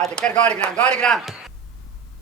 Ajde, kar gor igram.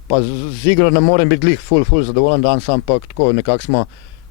Pa z igro ne morem biti glih ful zadovoljen danes, ampak tako nekako smo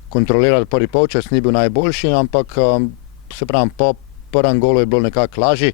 kontrolirali prvi polčas, ni bil najboljši, ampak se pravim, po prvem golu je bilo nekako lažje.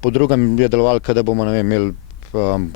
Po drugem je delovalo, da bomo imeli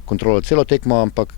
kontrolo celo tekmo, ampak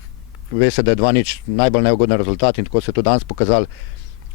ve se, da je 2:0 najbolj neugoden rezultat in tako se je to danes pokazalo.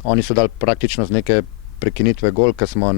Oni so dali praktično z neke prekinitve gol, ker smo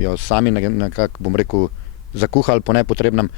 jo sami nekako, bom rekel, zakuhali po nepotrebnem.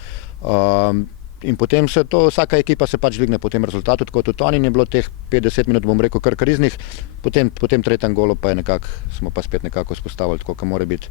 In potem se to, vsaka ekipa se pač dvigne po tem rezultatu, tako tudi oni, je bilo teh 50 minut, bom rekel, kar kriznih. Po tem tretjem golu pa je nekako, smo pa spet nekako vzpostavili, tako kot mora biti,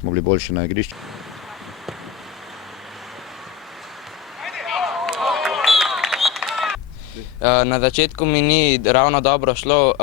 smo bili boljši na igrišču. Na začetku mi ni ravno dobro šlo,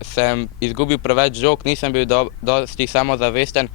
sem izgubil preveč žog, nisem bil dosti samozavesten,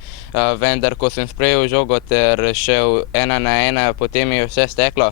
vendar ko sem sprejel žogo ter šel 1-1, potem je vse steklo.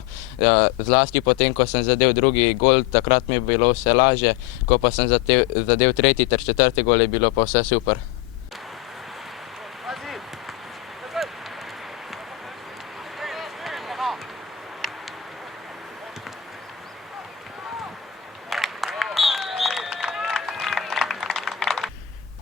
Zlasti potem, ko sem zadel drugi gol, takrat mi je bilo vse lažje, ko pa sem zadel tretji ter četrti gol, je bilo pa vse super.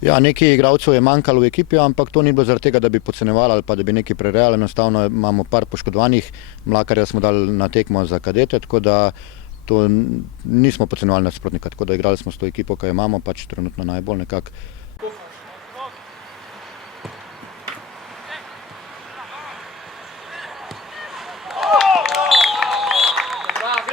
Ja, nekaj igralcev je manjkalo v ekipi, ampak to ni bilo zaradi tega, da bi podcenjevali ali pa da bi nekaj prerejali. Enostavno imamo par poškodovanih, Mlakarja smo dali na tekmo za kadete, tako da to nismo podcenjevali nasprotnika, tako da igrali smo s to ekipo, ki jo imamo, pač trenutno najbolj nekako.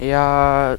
Ja,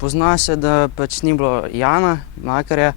pozna se, da pač ni bilo Jana, Mlakarja,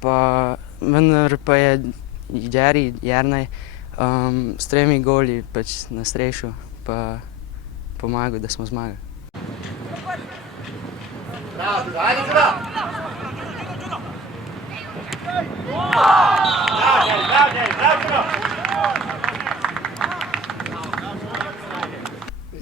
pa vendar pa je Jernej s 3 goli pač nastrešil pa pomagal, da smo zmagali.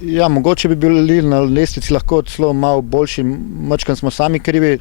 Ja, mogoče bi bili na lestvici lahko celo malo boljši, majčkeno smo sami krivi.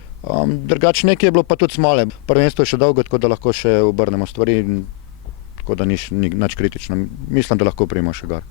Drugače nekaj je bilo pa tudi smole. Prvenstvo je še dolgo, tako da lahko še obrnemo stvari, tako da ni nič kritično. Mislim, da lahko pridemo še gor.